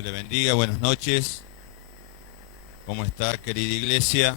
Dios le bendiga, buenas noches. ¿Cómo está, querida iglesia?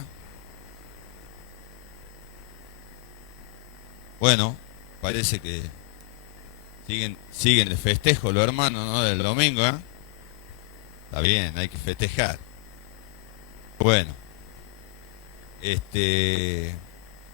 Bueno, parece que siguen de festejo los hermanos, ¿no? Del domingo, ¿eh? Está bien, hay que festejar. Bueno,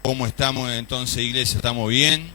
¿cómo estamos entonces, iglesia? ¿Estamos bien?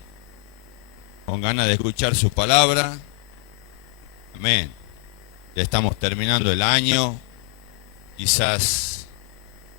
¿Con ganas de escuchar su palabra? Amén. Ya estamos terminando el año, quizás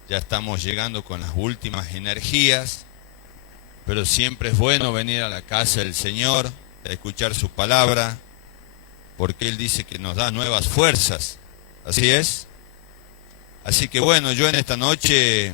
ya estamos llegando con las últimas energías, pero siempre es bueno venir a la casa del Señor, a escuchar su palabra, porque Él dice que nos da nuevas fuerzas. ¿Así es? Así que bueno, yo en esta noche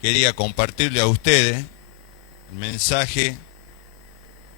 quería compartirle a ustedes el mensaje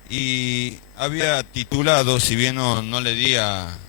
y había titulado, si bien no le di a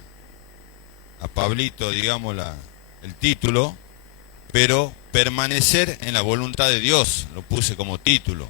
Pablito, digamos, el título, pero permanecer en la voluntad de Dios, lo puse como título.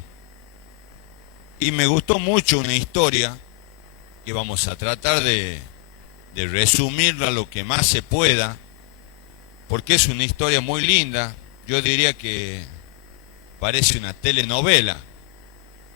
Y me gustó mucho una historia que vamos a tratar de resumirla lo que más se pueda, porque es una historia muy linda. Yo diría que parece una telenovela.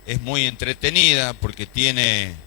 Es muy entretenida porque tiene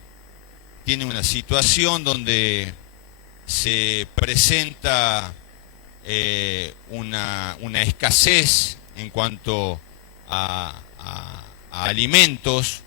una situación donde se presenta una escasez en cuanto a alimentos,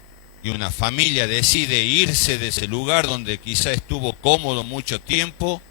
y una familia decide irse de ese lugar donde quizá estuvo cómodo mucho tiempo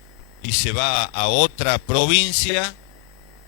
y se va a otra provincia,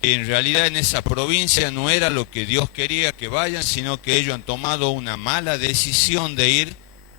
que en realidad en esa provincia no era lo que Dios quería que vayan, sino que ellos han tomado una mala decisión de ir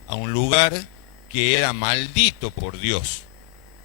a un lugar que era maldito por Dios,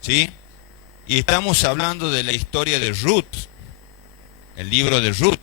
¿sí? Y estamos hablando de la historia de Ruth, el libro de Ruth,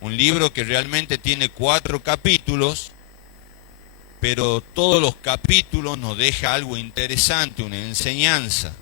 un libro que realmente tiene 4 capítulos, pero todos los capítulos nos deja algo interesante, una enseñanza,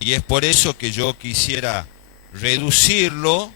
y es por eso que yo quisiera reducirlo,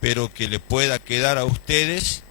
pero que le pueda quedar a ustedes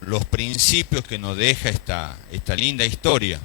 los principios que nos deja esta linda historia.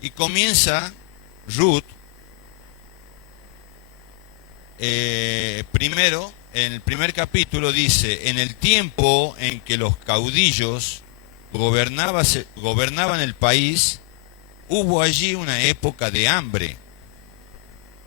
Y comienza Ruth, primero, en el primer capítulo dice: en el tiempo en que los caudillos gobernaban el país, hubo allí una época de hambre.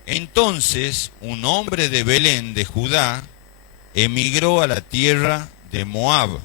Entonces un hombre de Belén de Judá emigró a la tierra de Moab,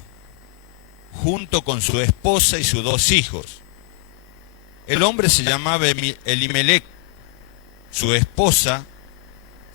junto con su esposa y sus 2 hijos. El hombre se llamaba Elimelec, su esposa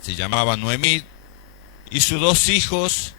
se llamaba Noemí, y sus 2 hijos,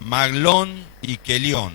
Maglón y Kelión.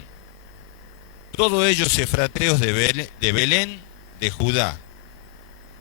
Todos ellos efrateos de Belén de Judá.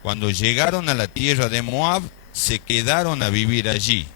Cuando llegaron a la tierra de Moab, se quedaron a vivir allí.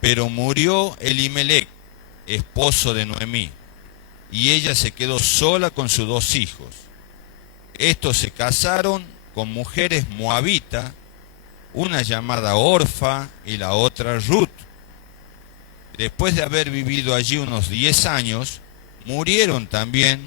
Pero murió Elimelec, esposo de Noemí, y ella se quedó sola con sus 2 hijos. Estos se casaron con mujeres moabitas, una llamada Orfa y la otra Ruth. Después de haber vivido allí unos 10 años, murieron también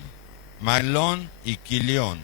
Maglón y Kilión,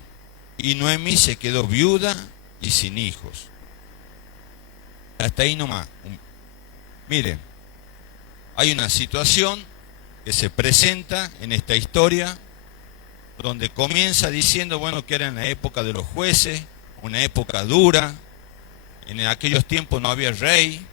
y Noemí se quedó viuda y sin hijos. Hasta ahí nomás. Miren, hay una situación que se presenta en esta historia, donde comienza diciendo, bueno, que era en la época de los jueces, una época dura. En aquellos tiempos no había rey,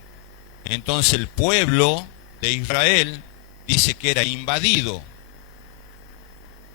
entonces el pueblo de Israel dice que era invadido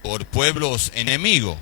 por pueblos enemigos,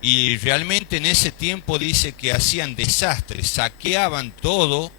y realmente en ese tiempo dice que hacían desastres, saqueaban todo,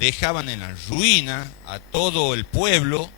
dejaban en la ruina a todo el pueblo,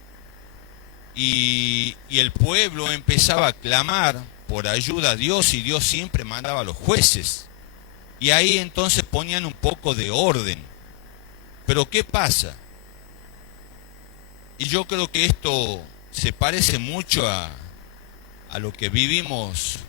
y el pueblo empezaba a clamar por ayuda a Dios, y Dios siempre mandaba a los jueces, y ahí entonces ponían un poco de orden. Pero ¿qué pasa? Y yo creo que esto se parece mucho a lo que vivimos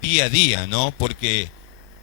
día a día, ¿no? Porque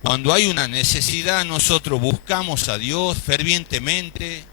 cuando hay una necesidad, nosotros buscamos a Dios fervientemente,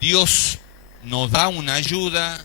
Dios nos da una ayuda,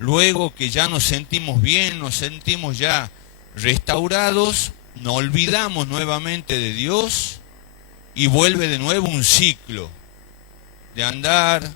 luego que ya nos sentimos bien, nos sentimos ya restaurados, nos olvidamos nuevamente de Dios y vuelve de nuevo un ciclo de andar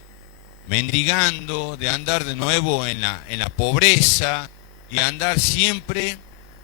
mendigando, de andar de nuevo en la pobreza y andar siempre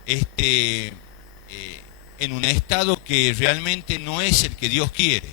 en un estado que realmente no es el que Dios quiere.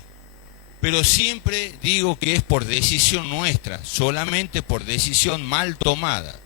Pero siempre digo que es por decisión nuestra, solamente por decisión mal tomada.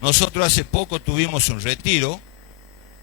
Nosotros hace poco tuvimos un retiro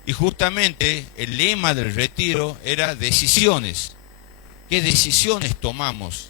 y justamente el lema del retiro era decisiones. ¿Qué decisiones tomamos?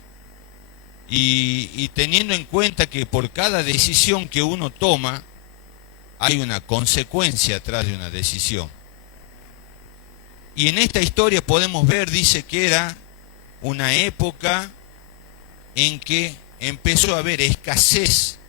Y teniendo en cuenta que por cada decisión que uno toma hay una consecuencia atrás de una decisión. Y en esta historia podemos ver, dice que era una época en que empezó a haber escasez,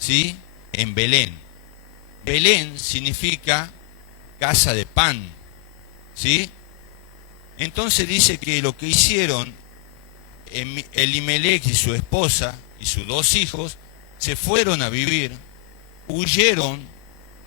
¿sí? En Belén. Belén significa casa de pan, ¿sí? Entonces dice que lo que hicieron Elimelech y su esposa y sus 2 hijos se fueron a vivir, huyeron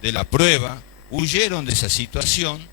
de la prueba, huyeron de esa situación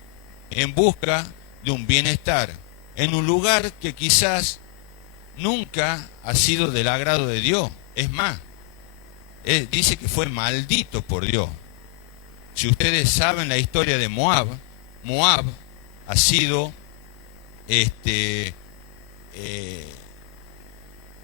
en busca de un bienestar, en un lugar que quizás nunca ha sido del agrado de Dios. Es más, dice que fue maldito por Dios. Si ustedes saben la historia de Moab, Moab ha sido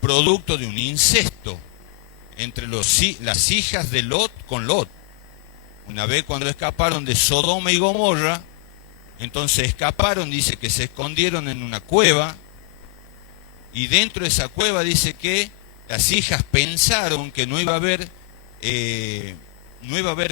producto de un incesto entre las hijas de Lot con Lot. Una vez cuando escaparon de Sodoma y Gomorra, entonces escaparon, dice que se escondieron en una cueva, y dentro de esa cueva dice que las hijas pensaron que no iba a haber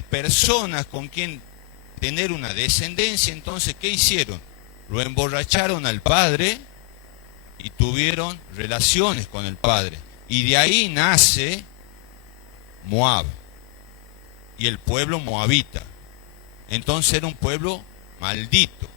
personas con quien tener una descendencia. Entonces, ¿qué hicieron? Lo emborracharon al padre y tuvieron relaciones con el padre. Y de ahí nace Moab y el pueblo moabita. Entonces era un pueblo maldito.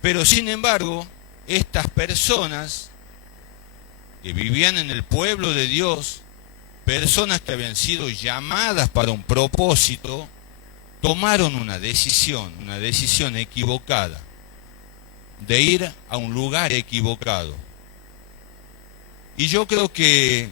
Pero sin embargo, estas personas que vivían en el pueblo de Dios, personas que habían sido llamadas para un propósito, tomaron una decisión equivocada, de ir a un lugar equivocado. Y yo creo que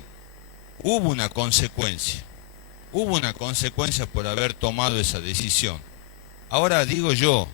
hubo una consecuencia por haber tomado esa decisión. Ahora digo yo,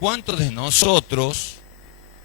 ¿cuántos de nosotros,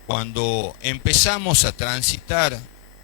cuando empezamos a transitar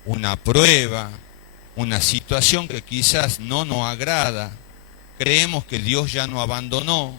una prueba, una situación que quizás no nos agrada, creemos que Dios ya nos abandonó?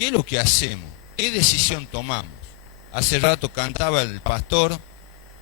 ¿Qué es lo que hacemos? ¿Qué decisión tomamos? Hace rato cantaba el pastor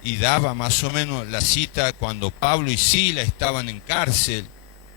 y daba más o menos la cita cuando Pablo y Sila estaban en cárcel.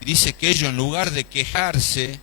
Dice que ellos, en lugar de quejarse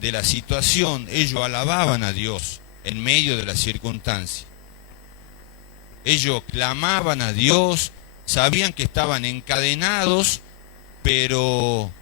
de la situación, ellos alababan a Dios en medio de la circunstancia. Ellos clamaban a Dios, sabían que estaban encadenados, pero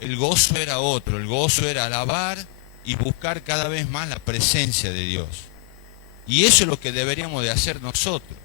el gozo era otro, el gozo era alabar y buscar cada vez más la presencia de Dios. Y eso es lo que deberíamos de hacer nosotros,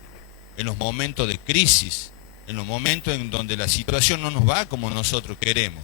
en los momentos de crisis, en los momentos en donde la situación no nos va como nosotros queremos.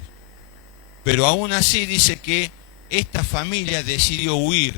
Pero aún así dice que esta familia decidió huir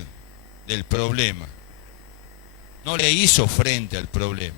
del problema. No le hizo frente al problema.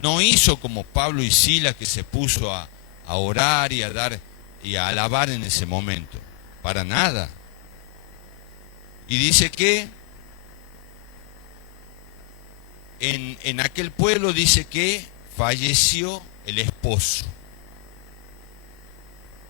No hizo como Pablo y Silas, que se puso a orar y a dar y a alabar en ese momento. Para nada. Y dice que en aquel pueblo dice que falleció el esposo.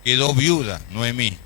Quedó viuda Noemí.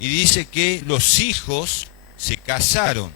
Y dice que los hijos se casaron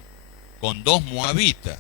con 2 moabitas.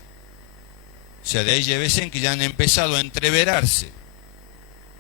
O sea, de ahí ven que ya han empezado a entreverarse.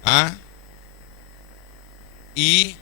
¿Ah? Y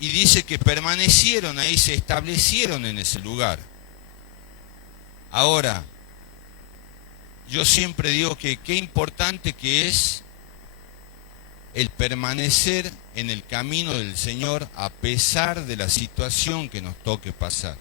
dice que permanecieron ahí, se establecieron en ese lugar. Ahora, yo siempre digo que qué importante que es el permanecer en el camino del Señor a pesar de la situación que nos toque pasar.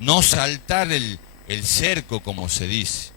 No saltar el cerco, como se dice.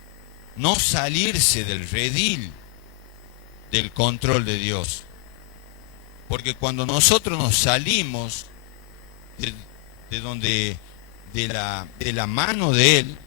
No salirse del redil del control de Dios. Porque cuando nosotros nos salimos de la mano de Él,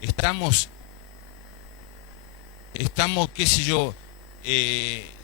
estamos, qué sé yo,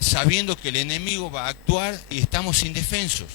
sabiendo que el enemigo va a actuar y estamos indefensos.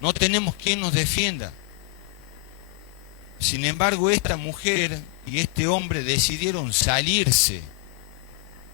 No tenemos quien nos defienda. Sin embargo, esta mujer y este hombre decidieron salirse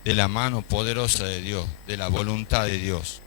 de la mano poderosa de Dios, de la voluntad de Dios,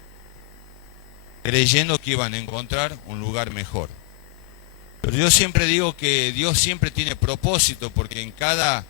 creyendo que iban a encontrar un lugar mejor. Pero yo siempre digo que Dios siempre tiene propósito, porque en cada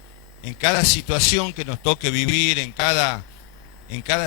situación que nos toque vivir, en cada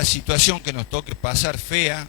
situación que nos toque pasar fea,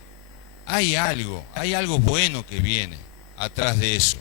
hay algo bueno que viene atrás de eso.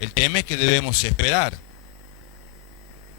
El tema es que debemos esperar.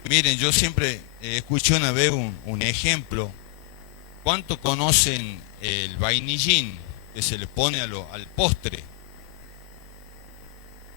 Miren, yo siempre escuché una vez un ejemplo. ¿Cuánto conocen el vainillín que se le pone al postre?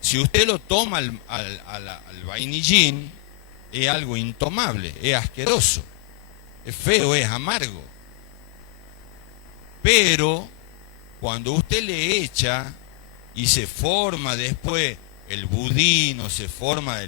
Si usted lo toma al vainillín, es algo intomable, es asqueroso, es feo, es amargo. Pero cuando usted le echa y se forma después el budín o se forma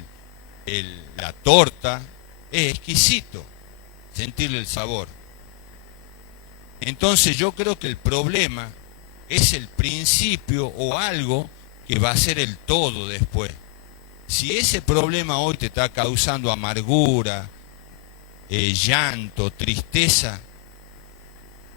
la torta, es exquisito sentirle el sabor. Entonces yo creo que el problema es el principio o algo que va a ser el todo después. Si ese problema hoy te está causando amargura, llanto, tristeza,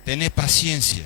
tenés paciencia,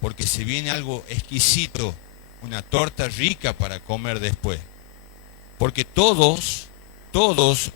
porque se viene algo exquisito, una torta rica para comer después. Porque todos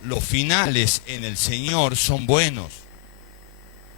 los finales en el Señor son buenos.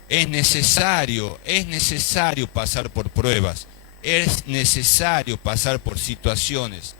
Es necesario pasar por pruebas, es necesario pasar por situaciones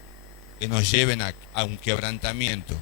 que nos lleven a un quebrantamiento.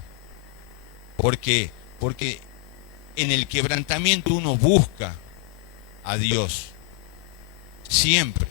Porque en el quebrantamiento uno busca a Dios, siempre.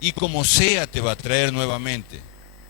Y como sea te va a traer nuevamente,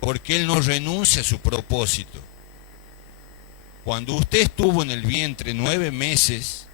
porque Él no renuncia a su propósito. Cuando usted estuvo en el vientre 9 meses,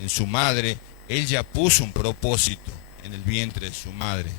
en su madre, Él ya puso un propósito en el vientre de su madre.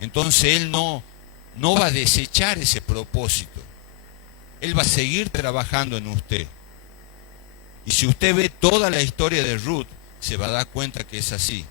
Entonces Él no va a desechar ese propósito. Él va a seguir trabajando en usted. Y si usted ve toda la historia de Ruth, se va a dar cuenta que es así.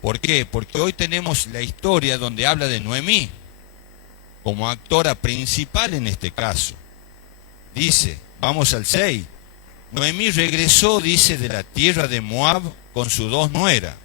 ¿Por qué? Porque hoy tenemos la historia donde habla de Noemí, como actora principal en este caso. Dice, vamos al 6. Noemí regresó, dice, de la tierra de Moab con sus 2 nueras,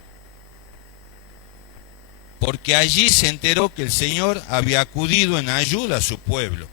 porque allí se enteró que el Señor había acudido en ayuda a su pueblo.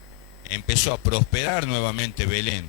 Empezó a prosperar nuevamente Belén,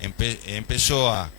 empezó a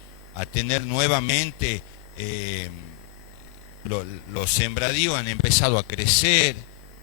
tener nuevamente, los sembradíos han empezado a crecer,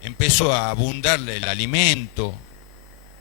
empezó a abundarle el alimento,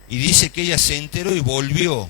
y dice que ella se enteró y volvió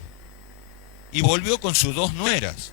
con sus 2 nueras.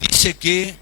Dice que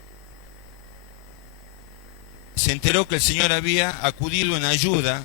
se enteró que el Señor había acudido en ayuda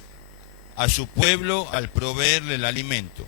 a su pueblo al proveerle el alimento.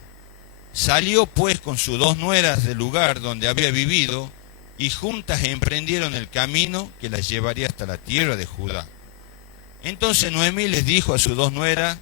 Salió pues con sus 2 nueras del lugar donde había vivido, y juntas emprendieron el camino que las llevaría hasta la tierra de Judá. Entonces Noemí les dijo a sus 2 nueras: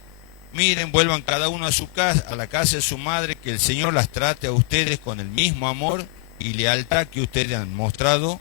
miren, vuelvan cada uno a su casa, a la casa de su madre, que el Señor las trate a ustedes con el mismo amor y lealtad que ustedes han mostrado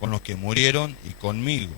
con los que murieron y conmigo.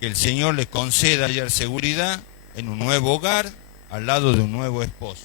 Que el Señor les conceda hallar seguridad en un nuevo hogar, al lado de un nuevo esposo.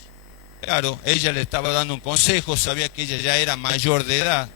Claro, ella le estaba dando un consejo, sabía que ella ya era mayor de edad,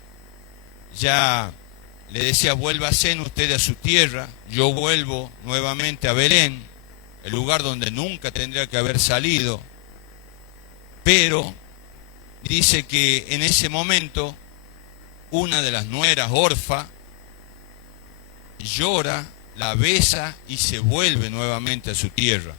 ya le decía: vuélvase ustedes a su tierra, yo vuelvo nuevamente a Belén, el lugar donde nunca tendría que haber salido. Pero dice que en ese momento una de las nueras, Orfa, llora, la besa y se vuelve nuevamente a su tierra.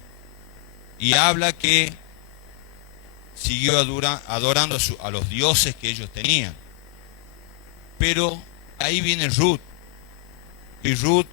Y habla que siguió adorando a los dioses que ellos tenían. Pero ahí viene Ruth, y Ruth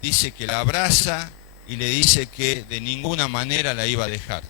dice que la abraza y le dice que de ninguna manera la iba a dejar,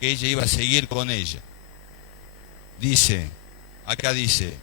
que ella iba a seguir con ella. Dice, acá dice,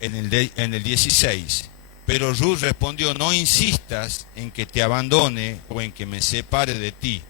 en el 16, pero Ruth respondió: no insistas en que te abandone o en que me separe de ti,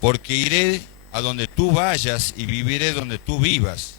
porque iré a donde tú vayas y viviré donde tú vivas.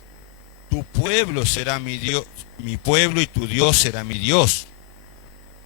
Tu pueblo será mi Dios, mi pueblo, y tu Dios será mi Dios.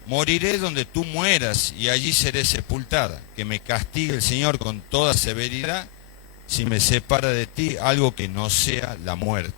Moriré donde tú mueras y allí seré sepultada. Que me castigue el Señor con toda severidad si me separa de ti algo que no sea la muerte.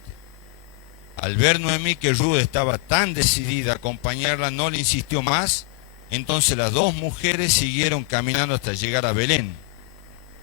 Al ver Noemí que Ruth estaba tan decidida a acompañarla, no le insistió más. Entonces las dos mujeres siguieron caminando hasta llegar a Belén.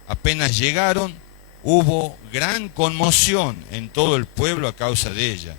Apenas llegaron, hubo gran conmoción en todo el pueblo a causa de ella.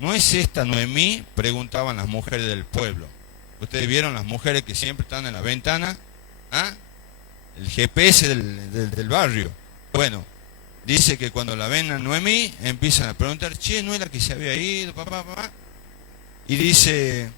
¿No es esta Noemí?, preguntaban las mujeres del pueblo. ¿Ustedes vieron las mujeres que siempre están en la ventana? ¿Ah? El GPS del barrio. Bueno, dice que cuando la ven a Noemí, empiezan a preguntar, che, ¿no es la que se había ido, papá, papá? Y dice,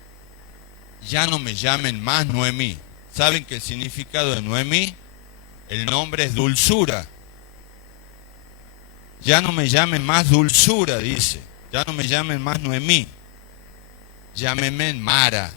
ya no me llamen más Noemí. ¿Saben que el significado de Noemí? El nombre es dulzura. Ya no me llamen más dulzura, dice. Ya no me llamen más Noemí. Llámenme Mara,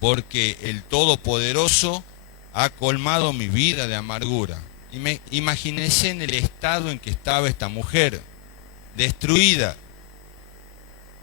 porque el Todopoderoso ha colmado mi vida de amargura. Imagínense en el estado en que estaba esta mujer, destruida.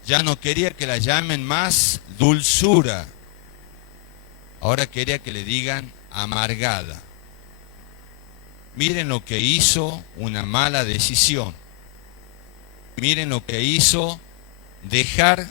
Ya no quería que la llamen más dulzura. Ahora quería que le digan amargada. Miren lo que hizo una mala decisión. Miren lo que hizo dejar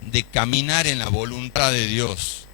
de caminar en la voluntad de Dios.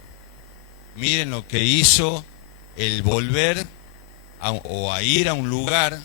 Miren lo que hizo el volver a ir a un lugar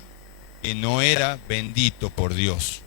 que no era bendito por Dios.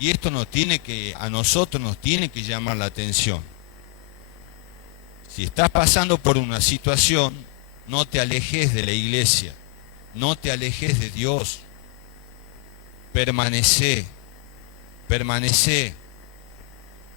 Y esto a nosotros nos tiene que llamar la atención. Si estás pasando por una situación, no te alejes de la iglesia, no te alejes de Dios. Permanece,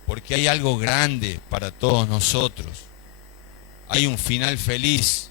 porque hay algo grande para todos nosotros. Hay un final feliz.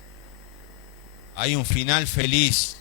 Hay un final feliz.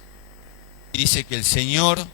Dice que el Señor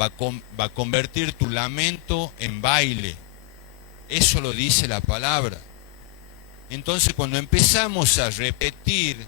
va a convertir tu lamento en baile. Eso lo dice la palabra. Entonces, cuando empezamos a repetir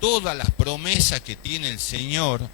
todas las promesas que tiene el Señor,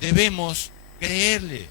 debemos creerle.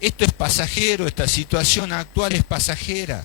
Esto es pasajero, esta situación actual es pasajera.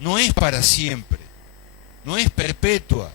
No es para siempre. No es perpetua.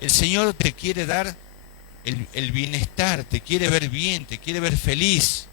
El Señor te quiere dar el bienestar, te quiere ver bien, te quiere ver feliz.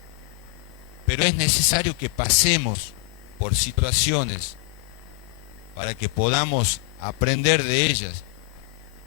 Pero es necesario que pasemos por situaciones para que podamos aprender de ellas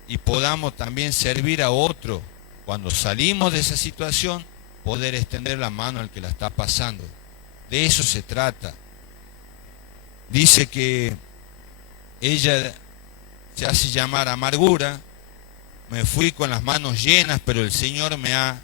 y podamos también servir a otro. Cuando salimos de esa situación, poder extender la mano al que la está pasando. De eso se trata. Dice que ella se hace llamar amargura. Me fui con las manos llenas, pero el Señor me ha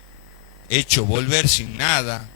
hecho volver sin nada.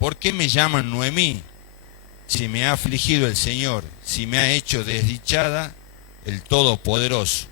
¿Por qué me llaman Noemí? Si me ha afligido el Señor, si me ha hecho desdichada el Todopoderoso.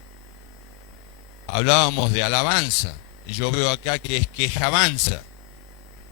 Hablábamos de alabanza. Yo veo acá que es quejabanza.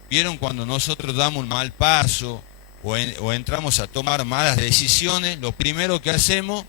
¿Vieron cuando nosotros damos un mal paso o entramos a tomar malas decisiones? Lo primero que hacemos,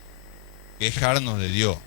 quejarnos de Dios.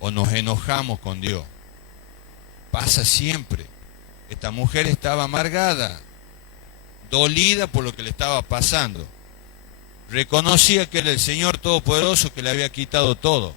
O nos enojamos con Dios. Pasa siempre. Esta mujer estaba amargada, dolida por lo que le estaba pasando. Reconocía que era el Señor Todopoderoso que le había quitado todo,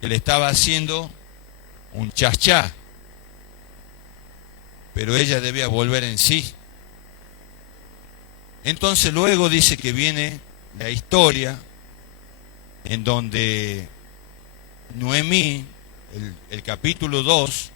que le estaba haciendo un chachá. Pero ella debía volver en sí. Entonces luego dice que viene la historia en donde Noemí, el capítulo 2,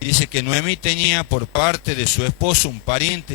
dice que Noemí tenía por parte de su esposo un pariente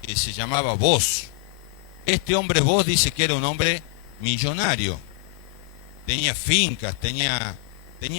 que se llamaba Boz. Este hombre Boz dice que era un hombre millonario. Tenía fincas, tenía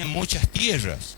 muchas tierras.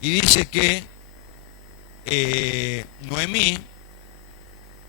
Y dice que Noemí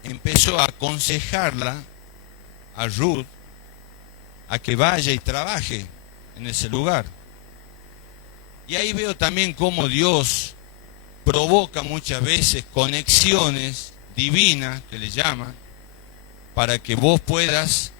empezó a aconsejarla a Ruth a que vaya y trabaje en ese lugar. Y ahí veo también cómo Dios provoca muchas veces conexiones divinas, que le llaman, para que vos puedas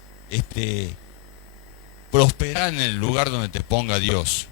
prosperar en el lugar donde te ponga Dios.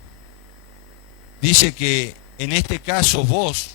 Dice que en este caso vos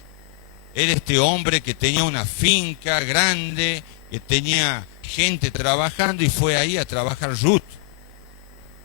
eres este hombre que tenía una finca grande, que tenía gente trabajando, y fue ahí a trabajar Ruth.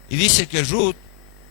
Y dice que Ruth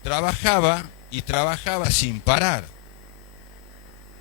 trabajaba y trabajaba sin parar.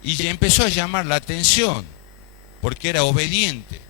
Y empezó a llamar la atención, porque era obediente.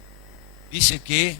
Dice que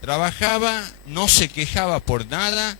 trabajaba, no se quejaba por nada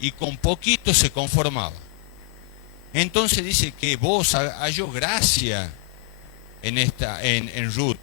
y con poquito se conformaba. Entonces dice que vos halló gracia en Ruth,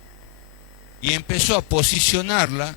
y empezó a posicionarla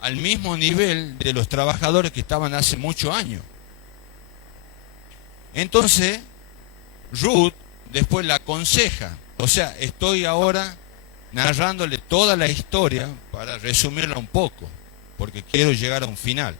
al mismo nivel de los trabajadores que estaban hace muchos años. Entonces Ruth después la aconseja. O sea, estoy ahora narrándole toda la historia para resumirla un poco, porque quiero llegar a un final.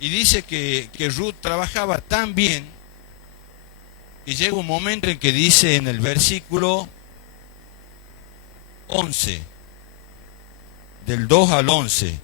Y dice que Ruth trabajaba tan bien que llega un momento en que dice en el versículo 11, del 2 al 11,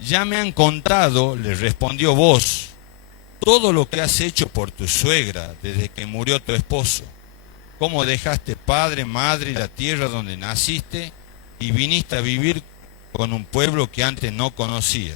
ya me han contado, le respondió vos, todo lo que has hecho por tu suegra desde que murió tu esposo, cómo dejaste padre, madre y la tierra donde naciste y viniste a vivir con un pueblo que antes no conocía.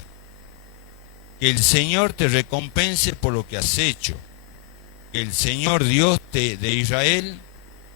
Que el Señor te recompense por lo que has hecho, que el Señor Dios de Israel,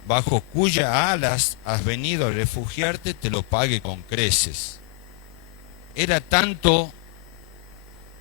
bajo cuyas alas has venido a refugiarte, te lo pague con creces. Era tanto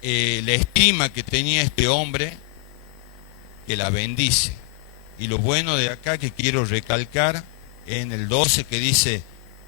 la estima que tenía este hombre que la bendice. Y lo bueno de acá que quiero recalcar en el 12, que dice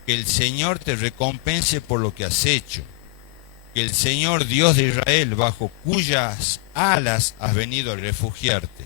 que el Señor te recompense por lo que has hecho, que el Señor Dios de Israel, bajo cuyas alas has venido a refugiarte.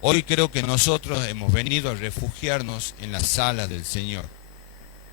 Hoy creo que nosotros hemos venido a refugiarnos en las alas del Señor,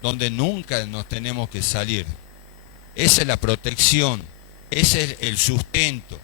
donde nunca nos tenemos que salir. Esa es la protección, ese es el sustento,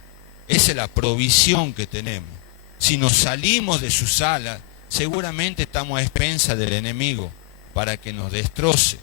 esa es la provisión que tenemos. Si nos salimos de sus alas, seguramente estamos a expensas del enemigo para que nos destroce.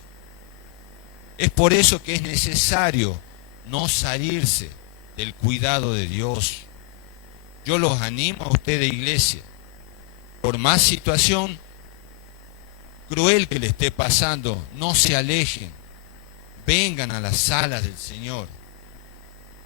Es por eso que es necesario no salirse del cuidado de Dios. Yo los animo a ustedes, iglesia, por más situación cruel que le esté pasando, no se alejen, vengan a las salas del Señor.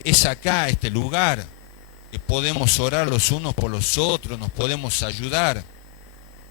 Es acá, este lugar, que podemos orar los unos por los otros, nos podemos ayudar.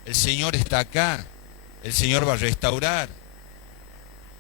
El Señor está acá, el Señor va a restaurar.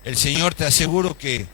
El Señor, te aseguro que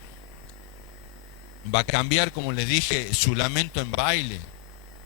va a cambiar, como les dije, su lamento en baile.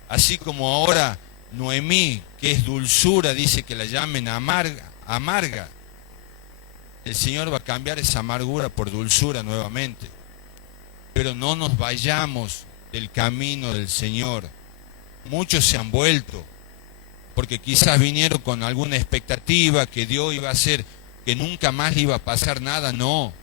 Así como ahora Noemí, que es dulzura, dice que la llamen amarga. El Señor va a cambiar esa amargura por dulzura nuevamente. Pero no nos vayamos del camino del Señor. Muchos se han vuelto, porque quizás vinieron con alguna expectativa que Dios iba a hacer, que nunca más le iba a pasar nada. No,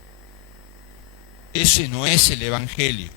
ese no es el Evangelio.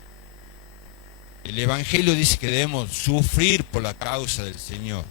El Evangelio dice que debemos sufrir por la causa del Señor.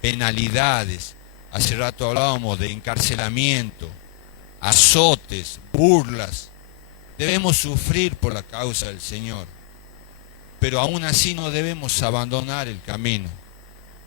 Penalidades, hace rato hablábamos de encarcelamiento, azotes, burlas. Debemos sufrir por la causa del Señor. Pero aún así no debemos abandonar el camino.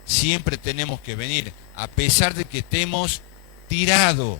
Siempre tenemos que venir, a pesar de que estemos tirados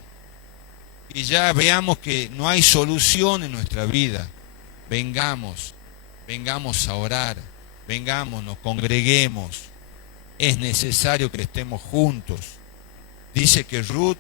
y ya veamos que no hay solución en nuestra vida. Vengamos a orar, vengamos, nos congreguemos. Es necesario que estemos juntos. Dice que Ruth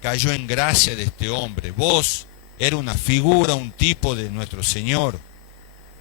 cayó en gracia de este hombre. Vos era una figura, un tipo de nuestro Señor.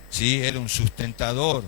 ¿Sí? Era un sustentador,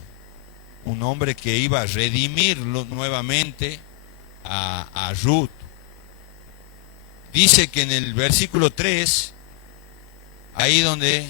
un hombre que iba a redimirlo nuevamente a Ruth. Dice que en el versículo 3, ahí donde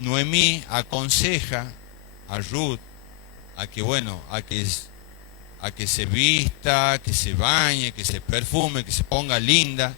Noemí aconseja a Ruth a que se vista, que se bañe, que se perfume, que se ponga linda,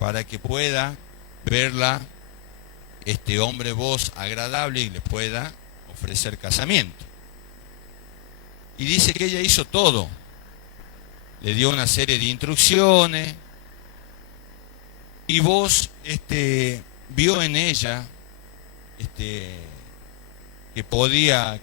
para que pueda verla este hombre voz agradable y le pueda ofrecer casamiento. Y dice que ella hizo todo. Le dio una serie de instrucciones. Y vos vio en ella que podía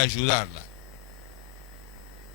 ayudarla.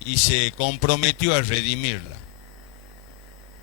Y se comprometió a redimirla.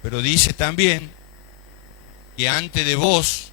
Pero dice también que antes de vos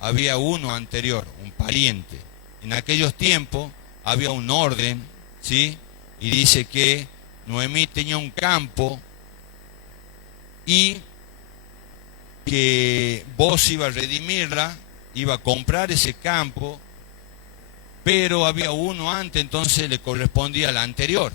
había uno anterior, un pariente. En aquellos tiempos había un orden, ¿sí? Y dice que Noemí tenía un campo y que vos iba a redimirla, iba a comprar ese campo, pero había uno antes, entonces le correspondía al anterior.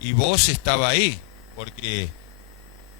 Y vos estaba ahí, porque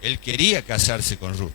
él quería casarse con Ruth,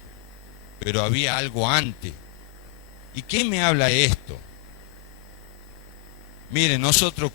pero había algo antes. ¿Y qué me habla esto? Miren, nosotros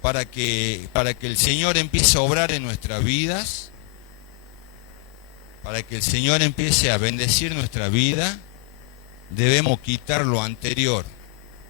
para que el Señor empiece a obrar en nuestras vidas, para que el Señor empiece a bendecir nuestra vida, debemos quitar lo anterior,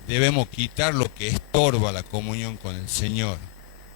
debemos quitar lo que estorba la comunión con el Señor,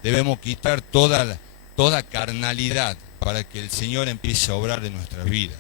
debemos quitar toda carnalidad para que el Señor empiece a obrar en nuestra vida.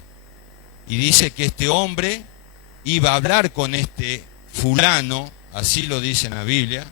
Y dice que este hombre iba a hablar con este fulano, así lo dice en la Biblia,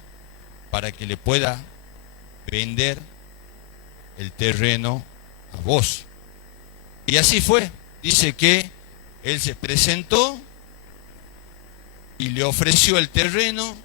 para que le pueda vender el terreno a vos. Y así fue. Dice que él se presentó y le ofreció el terreno.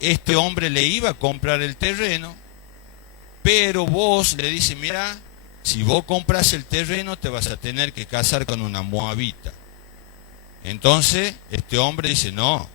Este hombre le iba a comprar el terreno, pero vos le dice, mira, si vos compras el terreno te vas a tener que casar con una moabita. Entonces este hombre dice, no,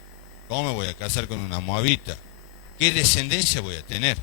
¿cómo me voy a casar con una moabita? ¿Qué descendencia voy a tener?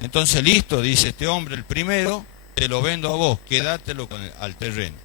Entonces listo, dice este hombre, el primero, te lo vendo a vos, quédatelo al terreno.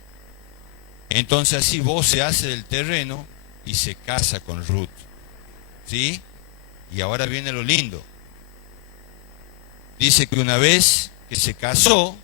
Entonces así vos se hace del terreno y se casa con Ruth, ¿sí? Y ahora viene lo lindo. Dice que una vez que se casó,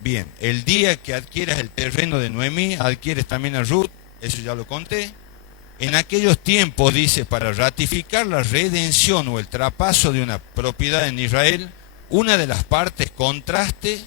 bien, el día que adquieras el terreno de Noemí, adquieres también a Ruth, eso ya lo conté. En aquellos tiempos, dice, para ratificar la redención o el traspaso de una propiedad en Israel, una de las partes contratantes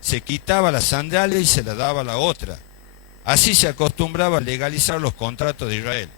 se quitaba la sandalia y se la daba a la otra. Así se acostumbraba a legalizar los contratos de Israel.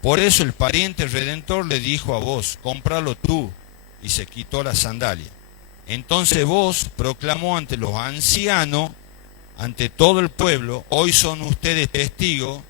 Por eso el pariente redentor le dijo a vos, cómpralo tú, y se quitó la sandalia. Entonces vos proclamó ante los ancianos, ante todo el pueblo, hoy son ustedes testigos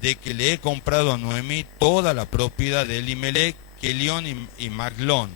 de que le he comprado a Noemí toda la propiedad de Elimelech, Kelión y Maglón,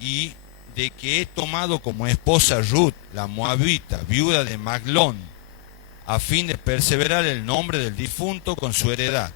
y de que he tomado como esposa Ruth, la moabita, viuda de Maglón, a fin de perseverar el nombre del difunto con su heredad,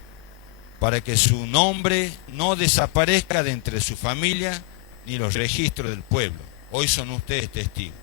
para que su nombre no desaparezca de entre su familia ni los registros del pueblo. Hoy son ustedes testigos.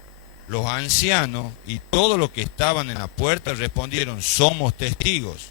Los ancianos y todos los que estaban en la puerta respondieron, somos testigos.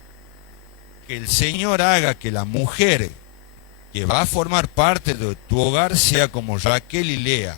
Que el Señor haga que la mujer que va a formar parte de tu hogar sea como Raquel y Lea,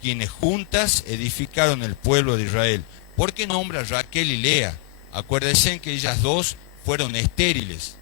quienes juntas edificaron el pueblo de Israel. ¿Por qué nombra Raquel y Lea? Acuérdense que ellas dos fueron estériles.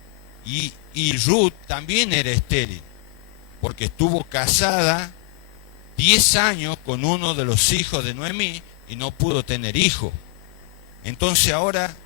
Y Ruth también era estéril, porque estuvo casada 10 años con uno de los hijos de Noemí y no pudo tener hijo. Entonces ahora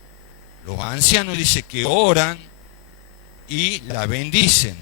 los ancianos dice que oran y la bendicen.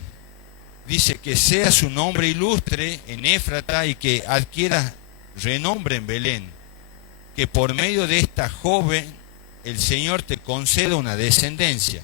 Dice que sea su nombre ilustre en Éfrata y que adquiera renombre en Belén. Que por medio de esta joven el Señor te conceda una descendencia,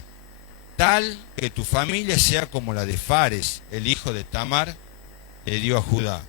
tal que tu familia sea como la de Fares, el hijo de Tamar, le dio a Judá.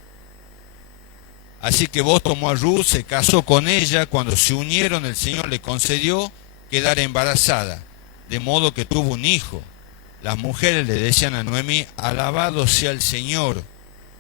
Así que vos tomó a Ruth, se casó con ella, cuando se unieron el Señor le concedió quedar embarazada, de modo que tuvo un hijo. Las mujeres le decían a Noemí, alabado sea el Señor,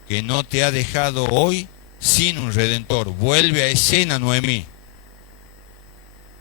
que no te ha dejado hoy sin un redentor. Vuelve a escena, Noemí.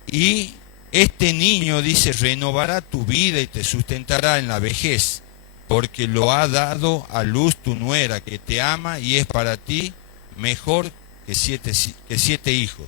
Y este niño, dice, renovará tu vida y te sustentará en la vejez, porque lo ha dado a luz tu nuera, que te ama y es para ti mejor que siete hijos.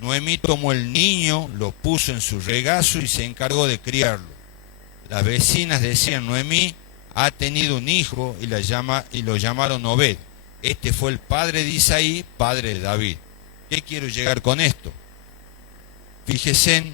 Noemí tomó el niño, lo puso en su regazo y se encargó de criarlo. Las vecinas decían, Noemí ha tenido un hijo y lo llamaron Obed. Este fue el padre de Isaí, padre de David. ¿Qué quiero llegar con esto? Fíjense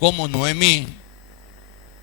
cómo Noemí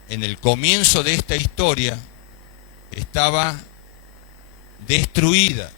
en el comienzo de esta historia estaba destruida,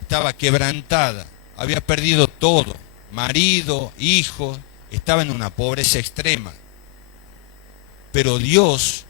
estaba quebrantada, había perdido todo, marido, hijos, estaba en una pobreza extrema. Pero Dios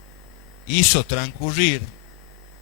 hizo transcurrir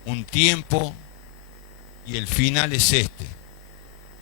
un tiempo y el final es este.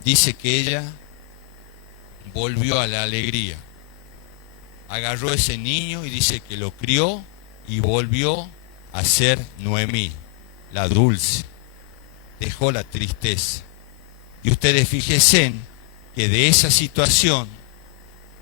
Dice que ella volvió a la alegría. Agarró ese niño y dice que lo crió y volvió a ser Noemí, la dulce. Dejó la tristeza. Y ustedes fíjense que de esa situación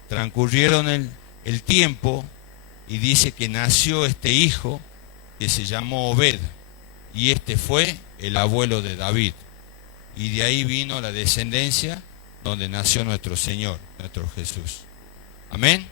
transcurrieron el tiempo y dice que nació este hijo que se llamó Obed. Y este fue el abuelo de David. Y de ahí vino la descendencia donde nació nuestro Señor, nuestro Jesús. Amén.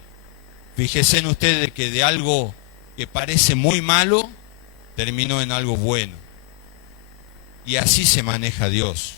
Fíjense en ustedes que de algo que parece muy malo, terminó en algo bueno. Y así se maneja Dios.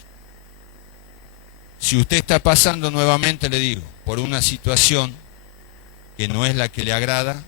Si usted está pasando nuevamente, le digo, por una situación que no es la que le agrada,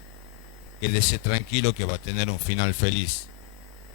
quédese tranquilo que va a tener un final feliz.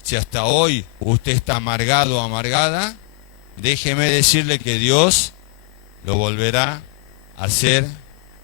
Si hasta hoy usted está amargado o amargada, déjeme decirle que Dios lo volverá a ser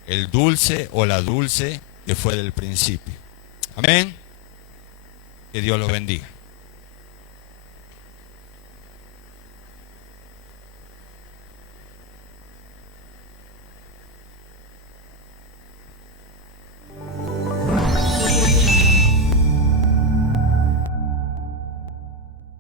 el dulce o la dulce que fue del principio. Amén. Que Dios los bendiga.